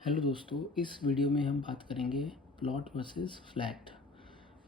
Hello दोस्तों, इस video में हम बात करेंगे प्लॉट वर्सेस फ्लैट।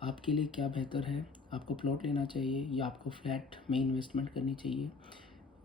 आपके लिए क्या बेहतर है, आपको प्लॉट लेना चाहिए या आपको फ्लैट में इन्वेस्टमेंट करनी चाहिए।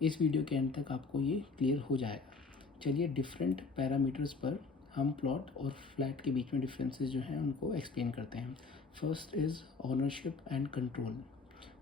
इस वीडियो के एंड तक आपको ये क्लियर हो जाएगा। चलिए डिफरेंट पैरामीटर्स पर हम प्लॉट और फ्लैट के बीच में डिफरेंसेस जो हैं उनको एक्सप्लेन करते हैं। First is ownership and control.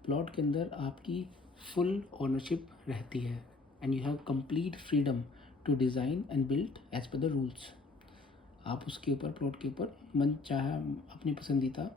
Plot के अंदर आपकी फुल ओनरशिप रहती है and you have complete freedom to design and build as per the rules. आप उसके ऊपर प्लॉट के ऊपर मन चाहे अपनी पसंदीदा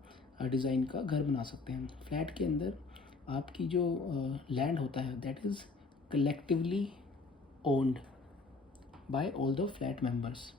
डिज़ाइन का घर बना सकते हैं। फ्लैट के अंदर आपकी जो लैंड होता है that is collectively owned by all the flat members.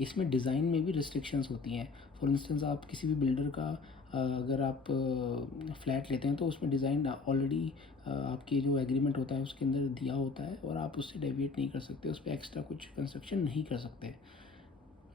इसमें डिज़ाइन में भी रिस्ट्रिक्शंस होती हैं। फॉर इंस्टेंस आप किसी भी बिल्डर का अगर आप फ्लैट लेते हैं तो उसमें डिज़ाइन ऑलरेडी आपके जो एग्रीमेंट होता है उसके अंदर दिया होता है और आप उससे डेविएट नहीं कर सकते, उस पर एक्स्ट्रा कुछ कंस्ट्रक्शन नहीं कर सकते।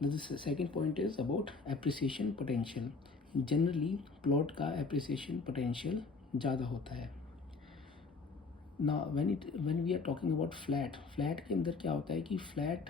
The second point is about appreciation potential. Generally plot का appreciation potential ज़्यादा होता है ना। when we are talking about flat के अंदर क्या होता है कि फ्लैट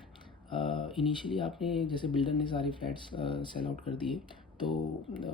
इनिशियली आपने जैसे बिल्डर ने सारे फ्लैट्स सेल आउट कर दिए तो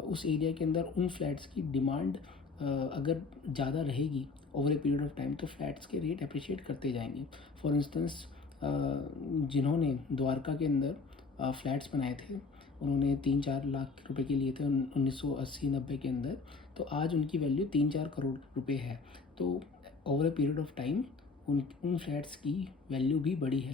उस एरिया के अंदर उन फ्लैट्स की डिमांड अगर ज़्यादा रहेगी over a period of time तो फ्लैट्स के रेट अप्रिशिएट करते जाएंगे। फॉर इंस्टेंस जिन्होंने द्वारका के अंदर फ्लैट्स बनाए थे उन्होंने 3-4 लाख रुपए के लिए थे 1980-90 के अंदर, तो आज उनकी वैल्यू 3-4 करोड़ रुपए है। तो over a period of time उन फ्लैट्स की वैल्यू भी बढ़ी है।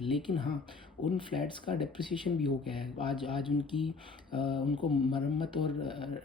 लेकिन हाँ, उन फ्लैट्स का डेप्रिसिएशन भी हो गया है। आज उनकी उनको मरम्मत और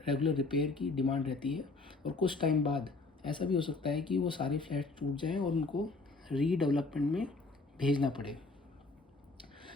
रेगुलर रिपेयर की डिमांड रहती है और कुछ टाइम बाद ऐसा भी हो सकता है कि वो सारे फ्लैट टूट जाएं और उनको रीडेवलपमेंट में भेजना पड़े।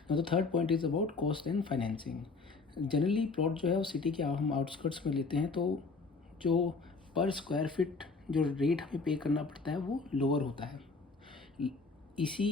Now the third point is about cost and financing. Generally plot जो है वो सिटी के हम आउटस्कर्ट्स में लेते हैं तो जो पर स्क्वायर फिट जो रेट हमें पे करना पड़ता है वो लोअर होता है। इसी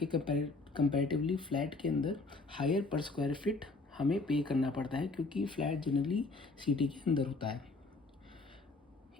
के कंपैरेटिवली फ्लैट के अंदर हायर पर स्क्वायर फिट हमें पे करना पड़ता है क्योंकि फ्लैट जनरली सिटी के अंदर होता है।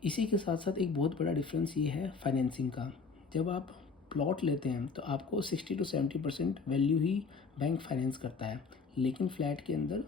इसी के साथ साथ एक बहुत बड़ा डिफरेंस ये है फाइनेंसिंग का। जब आप प्लॉट लेते हैं तो आपको 60-70% वैल्यू ही बैंक फाइनेंस करता है, लेकिन फ्लैट के अंदर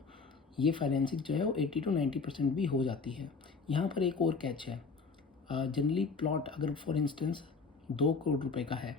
ये फाइनेंसिंग जो है वो 80-90% भी हो जाती है। यहाँ पर एक और कैच है। जनरली प्लॉट अगर फॉर इंस्टेंस 2 करोड़ रुपए का है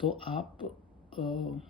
तो आप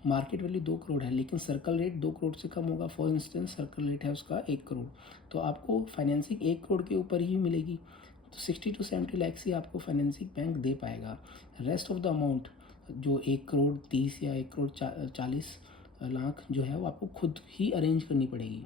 मार्केट वैल्यू 2 करोड़ है लेकिन सर्कल रेट 2 करोड़ से कम होगा। फॉर इंस्टेंस सर्कल रेट है उसका 1 करोड़, तो आपको फाइनेंसिंग 1 करोड़ के ऊपर ही मिलेगी। तो 60-70 लैक्स ही आपको फाइनेंसिंग बैंक दे पाएगा। रेस्ट ऑफ द अमाउंट जो 1 करोड़ 30 या 1 करोड़ 40 लाख जो है वो आपको खुद ही अरेंज करनी पड़ेगी।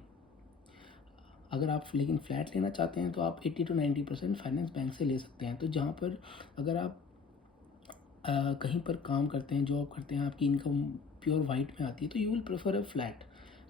अगर आप लेकिन फ्लैट लेना चाहते हैं तो आप 80-90% फाइनेंस बैंक से ले सकते हैं। तो जहाँ पर अगर आप कहीं पर काम करते हैं, जॉब करते हैं, आपकी इनकम प्योर वाइट में आती है तो you will prefer a flat.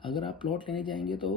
अगर आप प्लॉट लेने जाएंगे तो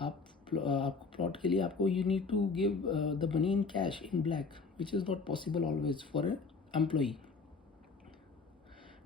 आपको प्लॉट के लिए आपको you need to give the money in cash in black which is not possible always for a employee.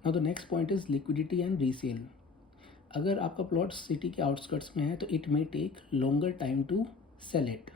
Now the next point is liquidity and resale. अगर आपका प्लॉट सिटी के आउटस्कर्ट्स में है तो it may take longer time to sell it.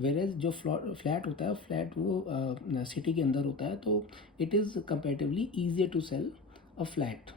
Whereas जो flat होता है flat वो सिटी के अंदर होता है तो it is comparatively easier to sell a flat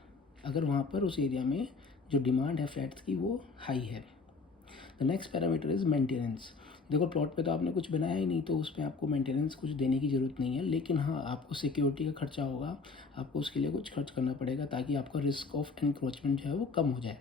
अगर वहाँ पर उस एरिया में जो डिमांड है फ्लैट्स की वो हाई है। The next parameter is maintenance. देखो प्लॉट पे तो आपने कुछ बनाया ही नहीं तो उसमें आपको मेंटेनेंस कुछ देने की ज़रूरत नहीं है, लेकिन हाँ आपको सिक्योरिटी का खर्चा होगा, आपको उसके लिए कुछ खर्च करना पड़ेगा ताकि आपका रिस्क ऑफ एनक्रोचमेंट जो है वो कम हो जाए।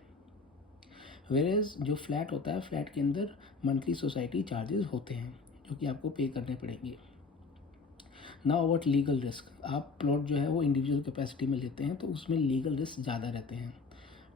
वेरेज जो फ्लैट होता है फ्लैट के अंदर मंथली सोसाइटी चार्जेस होते हैं जो कि आपको पे करने पड़ेंगे। Now about legal risk. आप प्लॉट जो है वो इंडिविजुअल कैपेसिटी में लेते हैं तो उसमें लीगल रिस्क ज़्यादा रहते हैं।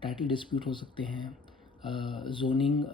टाइटल डिस्प्यूट हो सकते हैं, जोनिंग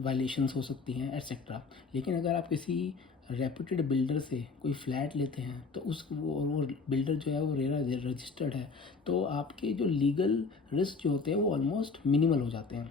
वायलेशंस हो सकती हैं एट्सेट्रा। लेकिन अगर आप किसी रेप्यूटेड बिल्डर से कोई फ्लैट लेते हैं तो वो बिल्डर जो है वो रेरा रजिस्टर्ड है तो आपके जो लीगल रिस्क जो होते हैं वो ऑलमोस्ट मिनिमल हो जाते हैं।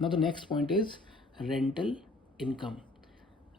Now the next point is rental income.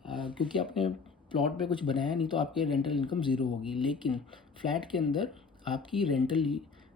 क्योंकि आपने प्लॉट पे कुछ बनाया नहीं तो आपके रेंटल इनकम ज़ीरो होगी, लेकिन फ्लैट के अंदर आपकी रेंटल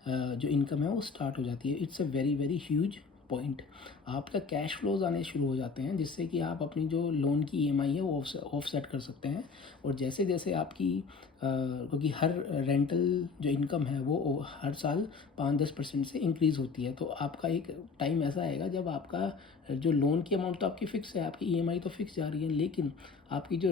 जो इनकम है वो स्टार्ट हो जाती है। It's a very very huge point, आपका कैश फ्लोज आने शुरू हो जाते हैं, जिससे कि आप अपनी जो लोन की ईएमआई है वो ऑफसेट कर सकते हैं। और जैसे जैसे आपकी क्योंकि हर रेंटल जो इनकम है वो हर साल 5-10% से इंक्रीज़ होती है, तो आपका एक टाइम ऐसा आएगा जब आपका जो लोन की अमाउंट तो आपकी फ़िक्स है, आपकी ईएमआई तो फिक्स जा रही है, लेकिन आपकी जो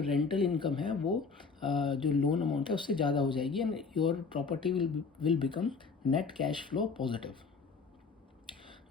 रेंटल इनकम है वो जो लोन अमाउंट है उससे ज़्यादा हो जाएगी, and your property will become net cash flow positive.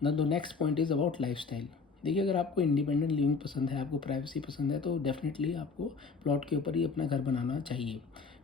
The next point is about lifestyle. देखिए, अगर आपको इंडिपेंडेंट लिविंग पसंद है, आपको प्राइवेसी पसंद है, तो डेफिनेटली आपको प्लॉट के ऊपर ही अपना घर बनाना चाहिए।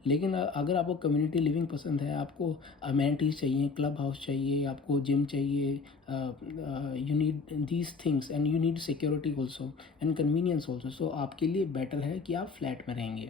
लेकिन अगर आपको कम्युनिटी लिविंग पसंद है, आपको अमेनिटीज़ चाहिए, क्लब हाउस चाहिए, आपको जिम चाहिए, you need these things and you need security also and convenience also, so आपके लिए बेटर है कि आप फ्लैट में रहेंगे।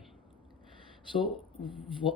So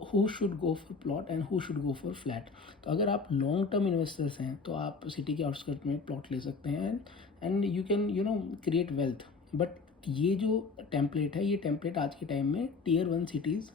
who should go for plot and who should go for flat? तो अगर आप लॉन्ग टर्म इन्वेस्टर्स हैं तो आप सिटी के आउटस्कर्ट में प्लॉट ले सकते हैं, and you can create wealth. But ये जो टेम्पलेट है, ये टेम्पलेट आज के टाइम में Tier 1 सिटीज़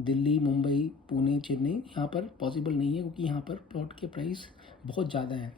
दिल्ली, मुंबई, पुणे, चेन्नई, यहाँ पर पॉसिबल नहीं है, क्योंकि यहाँ पर प्लॉट के प्राइस बहुत ज़्यादा हैं।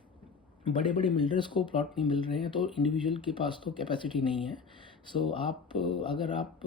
बड़े बड़े बिल्डर्स को प्लॉट नहीं मिल रहे हैं, तो इंडिविजुअल के पास तो कैपेसिटी नहीं है। सो अगर आप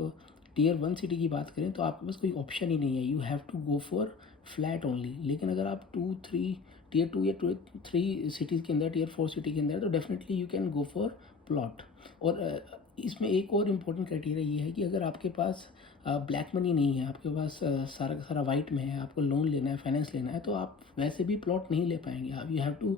Tier 1 सिटी की बात करें तो आपके पास कोई ऑप्शन ही नहीं है, you have to go for flat only. लेकिन अगर आप 2-3 Tier 2 या Tier 3 सिटीज़ के अंदर, Tier 4 सिटी के अंदर, तो definitely you can go for plot. और इसमें एक और इम्पोर्टेंट क्राइटेरिया ये है कि अगर आपके पास ब्लैक मनी नहीं है, आपके पास सारा का सारा वाइट में है, आपको लोन लेना है, फाइनेंस लेना है, तो आप वैसे भी प्लॉट नहीं ले पाएंगे। आप you have to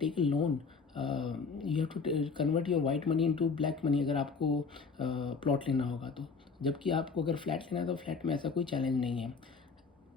take a loan, you have to convert your white money into black money अगर आपको प्लॉट लेना होगा तो। जबकि आपको अगर फ्लैट लेना है तो फ्लैट में ऐसा कोई चैलेंज नहीं है।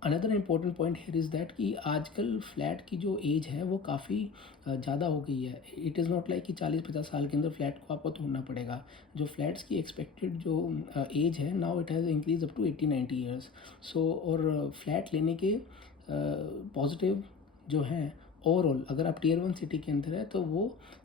Another important point here is that कि आजकल फ्लैट की जो एज है वो काफ़ी ज़्यादा हो गई है। इट इज़ नॉट लाइक कि 40-50 साल के अंदर फ्लैट को आपको तोड़ना पड़ेगा। जो फ्लैट्स की एक्सपेक्टेड जो एज है, now it has increase up to 80-90 years. So और फ्लैट लेने के पॉजिटिव जो हैं ओवरऑल, अगर आप Tier 1 सिटी के अंदर है तो वो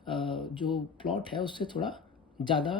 जो प्लॉट है उससे थोड़ा ज़्यादा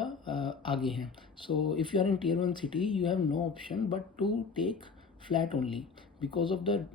आगे हैं। So if you are in Tier 1 city, you have no option but to take flat only because of the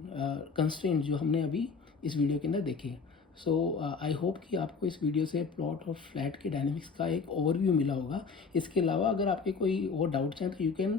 constraint जो हमने अभी इस वीडियो के अंदर देखे। सो आई होप कि आपको इस वीडियो से प्लॉट और फ्लैट के डायनेमिक्स का एक ओवरव्यू मिला होगा। इसके अलावा अगर आपके कोई और डाउट्स हैं तो you can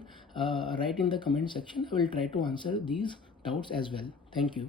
write in the comment section. I will try to answer these doubts as well. Thank you.